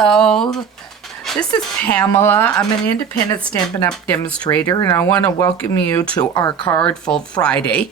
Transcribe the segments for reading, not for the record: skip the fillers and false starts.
Hello, this is Pamela. I'm an independent Stampin' Up! Demonstrator, and I want to welcome you to our Card Fold Friday.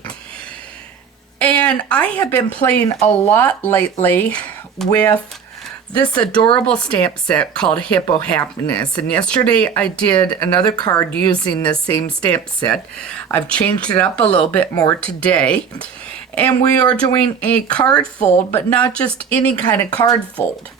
And I have been playing a lot lately with this adorable stamp set called Hippo Happiness. And yesterday I did another card using the same stamp set. I've changed it up a little bit more today. And we are doing a card fold, but not just any kind of card fold.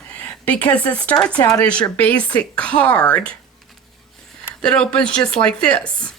Because it starts out as your basic card that opens just like this.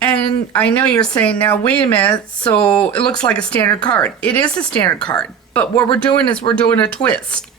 And I know you're saying, now wait a minute, so it looks like a standard card. It is a standard card, but what we're doing is we're doing a twist.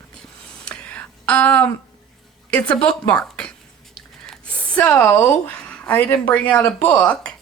It's a bookmark. So, I didn't bring out a book,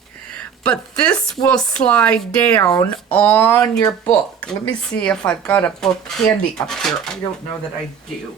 but this will slide down on your book. Let me see if I've got a book handy up here. I don't know that I do.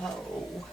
Oh.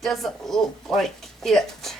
Doesn't look like it.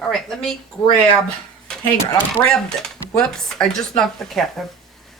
All right, let me grab, hang on, I'll grab the, whoops, I just knocked the cat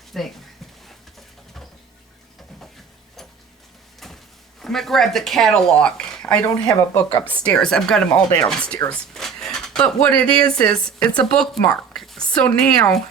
thing. I'm gonna grab the catalog. I don't have a book upstairs. I've got them all downstairs. But what it is it's a bookmark. So now,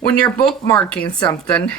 when you're bookmarking something,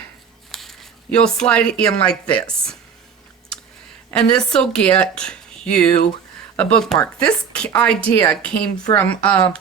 you'll slide it in like this. And this will get you a bookmark. This idea came from a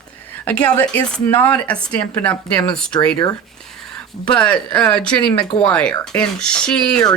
gal that is not a Stampin' Up! Demonstrator, but Jenny McGuire, and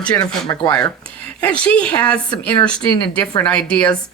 Jennifer McGuire, and she has some interesting and different ideas,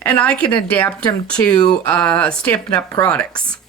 and I can adapt them to Stampin' Up! Products.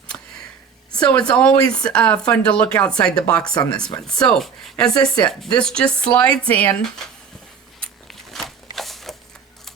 So it's always fun to look outside the box on this one. So, as I said, this just slides in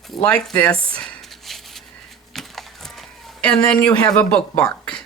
like this, and then you have a bookmark.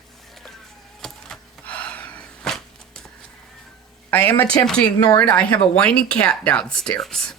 I am attempting to ignore it. I have a whiny cat downstairs.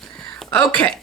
Okay,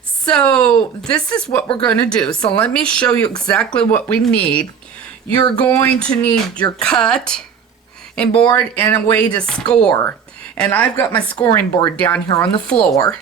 so this is what we're going to do. So let me show you exactly what we need. You're going to need your cut and board and a way to score. And I've got my scoring board down here on the floor.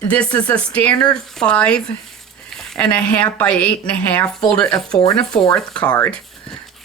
This is a standard 5.5 by 8.5 folded a 4 1/4 card.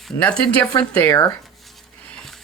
Nothing different there.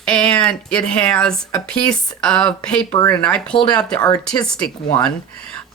And it has a piece of paper, and I pulled out the artistic one.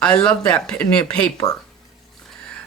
I love that new paper.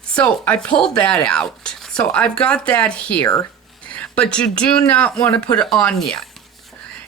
So I pulled that out. So I've got that here, but you do not want to put it on yet.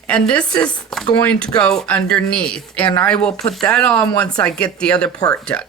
And this is going to go underneath, and I will put that on once I get the other part done.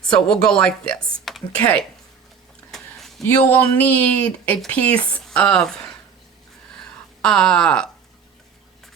So we'll go like this. Okay. You will need a piece of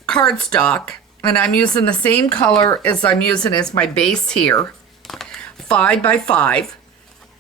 cardstock, and I'm using the same color as I'm using as my base here, 5 by 5.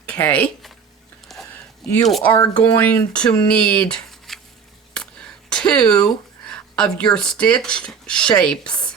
Okay. You are going to need 2 of your stitched shapes,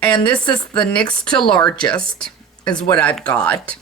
and this is the next to largest is what I've got,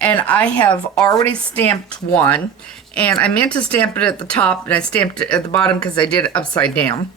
and I have already stamped one, and I meant to stamp it at the top, and I stamped it at the bottom because I did it upside down.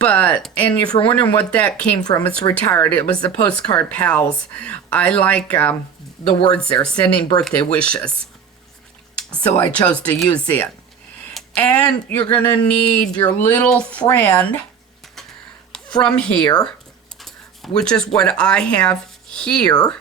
But, and if you're wondering what that came from, it's retired. It was the Postcard Pals. I like the words there, sending birthday wishes. So I chose to use it. And you're going to need your little friend from here, which is what I have here.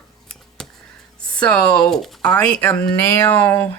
So I am now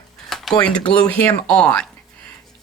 going to glue him on.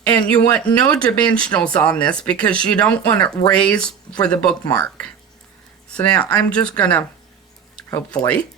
And you want no dimensionals on this because you don't want it raised for the bookmark. So now I'm just going to, hopefully,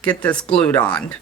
get this glued on.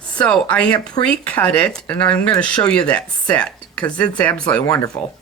So I have pre-cut it, and I'm going to show you that set because it's absolutely wonderful.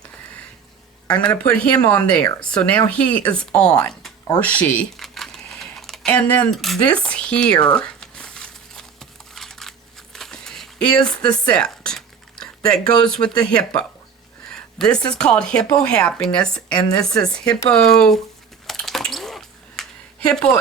I'm going to put him on there. So now he is on, or she. And then this here is the set that goes with the hippo. This is called Hippo Happiness, and this is Hippo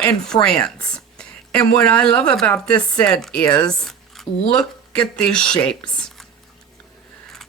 and Friends. And what I love about this set is, look at these shapes.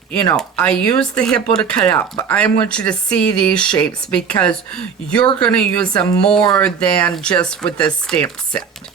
you know, I use the hippo to cut out, but I want you to see these shapes because you're going to use them more than just with this stamp set.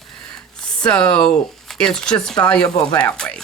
So it's just valuable that way.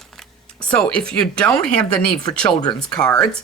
So if you don't have the need for children's cards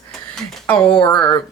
or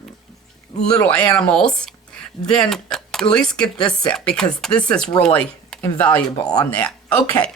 little animals, then at least get this set because this is really invaluable on that. Okay,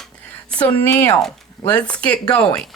so now let's get going.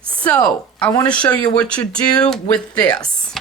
So I want to show you what you do with this.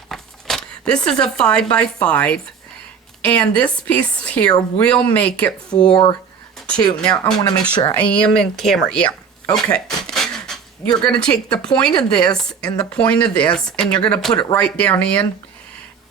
This is a 5x5, and this piece here will make it for 2. Now I want to make sure I am in camera. Yeah, okay. You're going to take the point of this and the point of this, and you're going to put it right down in,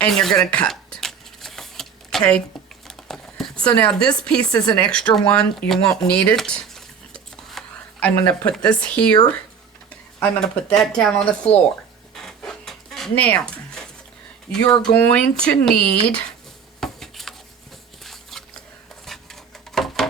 and you're going to cut. Okay. So now this piece is an extra one. You won't need it. I'm going to put this here. I'm going to put that down on the floor. Now, you're going to need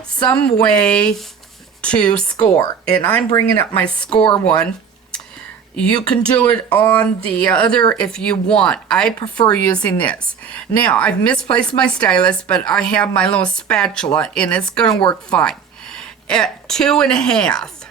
some way to score. And I'm bringing up my score one. You can do it on the other if you want. I prefer using this. Now, I've misplaced my stylus, but I have my little spatula, and it's going to work fine. At 2.5,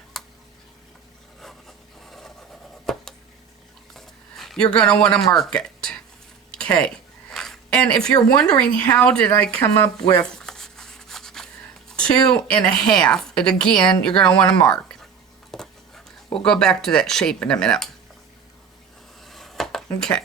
you're going to want to mark it. Okay. And if you're wondering how did I come up with 2.5, and again, you're going to want to mark. We'll go back to that shape in a minute. Okay.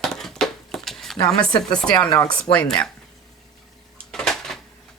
Now I'm going to set this down and I'll explain that.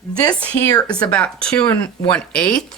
This here is about 2 1/8.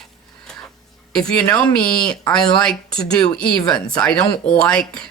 If you know me, I like to do evens. I don't like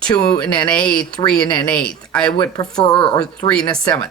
2 1/8, 3 1/8. I would prefer, or 3 1/7.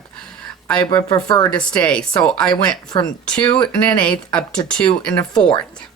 I would prefer to stay. So I went from 2 1/8 up to 2 1/4.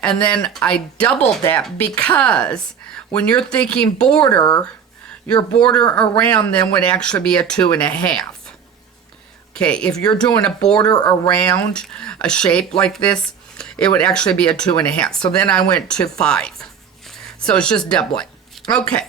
And then I doubled that because when you're thinking border, your border around then would actually be a 2.5. Okay, if you're doing a border around a shape like this, it would actually be a 2.5. So then I went to 5. So it's just doubling. Okay,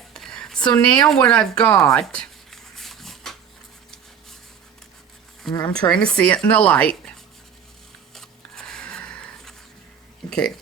so now what I've got, I'm trying to see it in the light. Okay,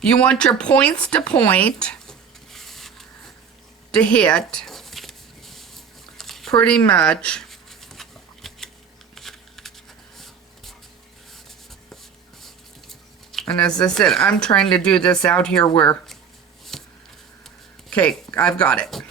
you want your points to point to hit pretty much. And as I said, I'm trying to do this out here where, okay, I've got it.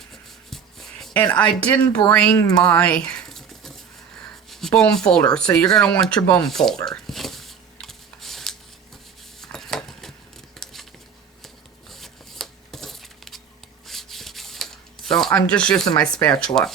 And I didn't bring my bone folder, so you're going to want your bone folder. So I'm just using my spatula.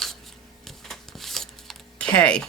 Okay.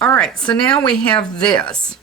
All right, so now we have this.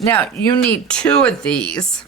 Now, you need 2 of these,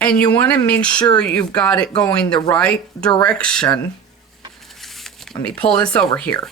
and you want to make sure you've got it going the right direction. Let me pull this over here.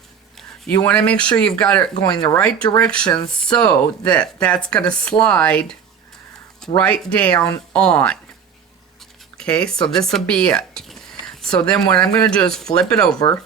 You want to make sure you've got it going the right direction so that that's going to slide right down on. Okay, so this will be it. So then what I'm going to do is flip it over.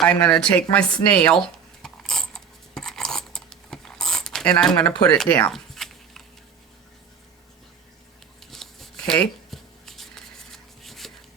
I'm going to take my snail and I'm going to put it down. Okay.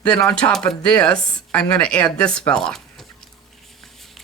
Then on top of this, I'm going to add this fella.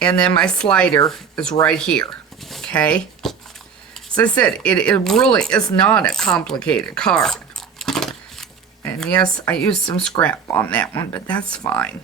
And then my slider is right here. Okay. As I said, it really is not a complicated card. And yes, I used some scrap on that one, but that's fine.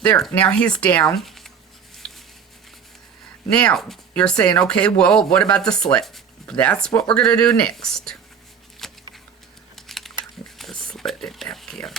There, now he's down. Now, you're saying, okay, well, what about the slit? That's what we're going to do next. Get the slit it back in.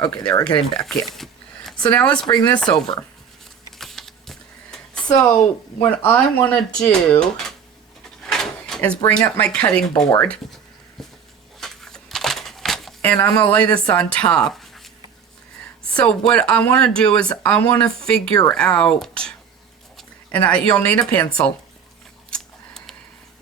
Okay, there, we're getting back in. So now let's bring this over. So what I want to do is bring up my cutting board. And I'm going to lay this on top. So what I want to do is I want to figure out, and you'll need a pencil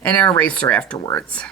and an eraser afterwards.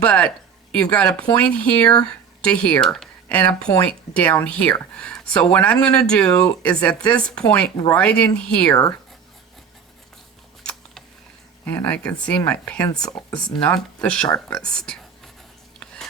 But you've got a point here to here and a point down here. So what I'm going to do is at this point right in here, and I can see my pencil is not the sharpest.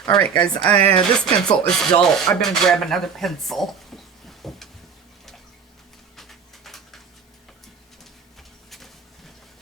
All right, guys, this pencil is dull. I'm going to grab another pencil.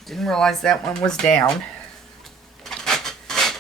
Didn't realize that one was down.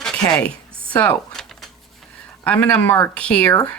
Okay, so I'm going to mark here.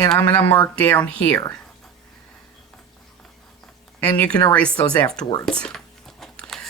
And I'm going to mark down here. And you can erase those afterwards.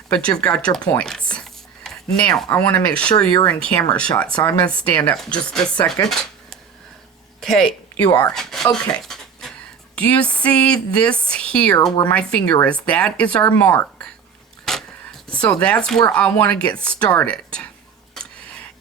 But you've got your points. Now, I want to make sure you're in camera shot. So I'm going to stand up just a second. Okay, you are. Okay. Do you see this here where my finger is? That is our mark. So that's where I want to get started.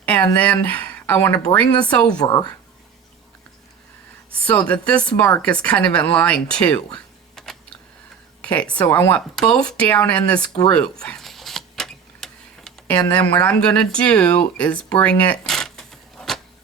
And then I want to bring this over so that this mark is kind of in line too. Okay, so I want both down in this groove. And then what I'm going to do is bring it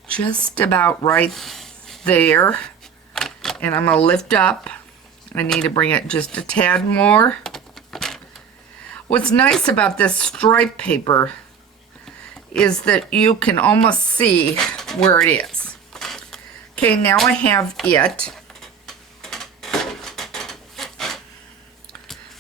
just about right there. And I'm going to lift up. I need to bring it just a tad more. What's nice about this stripe paper is that you can almost see where it is. Okay, now I have it.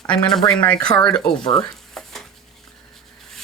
I'm going to bring my card over.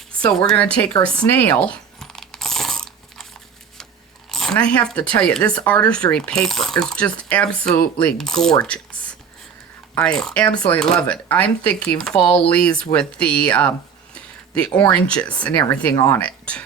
So we're going to take our snail. And I have to tell you, this artistry paper is just absolutely gorgeous. I absolutely love it. I'm thinking fall leaves with the oranges and everything on it.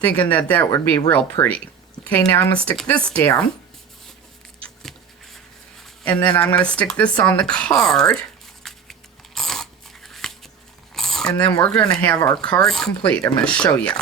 Thinking that that would be real pretty. Okay, now I'm going to stick this down. And then I'm going to stick this on the card. And then we're going to have our card complete. I'm going to show you.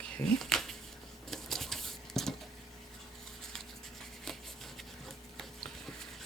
Okay.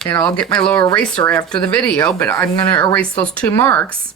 And I'll get my little eraser after the video, but I'm going to erase those two marks.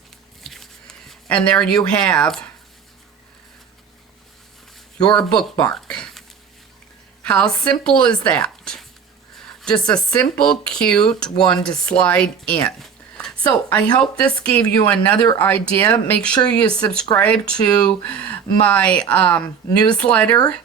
And there you have your bookmark. How simple is that? Just a simple, cute one to slide in. So I hope this gave you another idea. Make sure you subscribe to my newsletter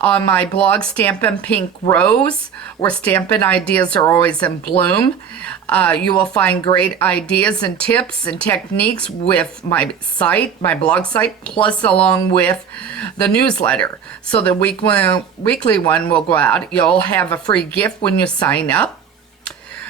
on my blog, Stampin' Pink Rose, where stampin' ideas are always in bloom. You will find great ideas and tips and techniques with my site, my blog site, plus along with the newsletter. So the weekly one will go out. You'll have a free gift when you sign up.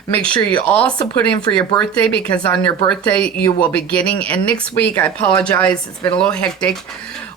Make sure you also put in for your birthday, because on your birthday you will be getting, and next week, I apologize, it's been a little hectic.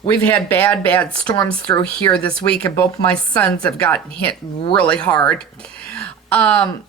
We've had bad storms through here this week, and both my sons have gotten hit really hard.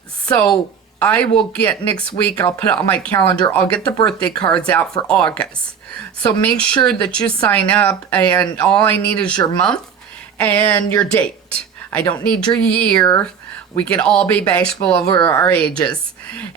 So I will get next week, I'll put it on my calendar, I'll get the birthday cards out for August. So make sure that you sign up, and all I need is your month and your date. I don't need your year. We can all be bashful over our ages.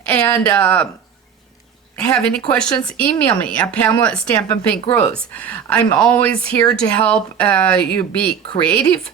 And have any questions, email me at Pamela at Stampin' Pink Rose. I'm always here to help you be creative,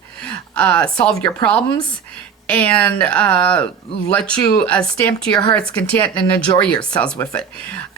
solve your problems, and let you stamp to your heart's content and enjoy yourselves with it.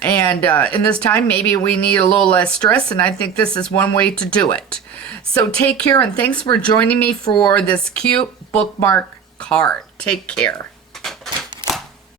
And in this time, maybe we need a little less stress, and I think this is one way to do it. So take care, and thanks for joining me for this cute bookmark card. Take care.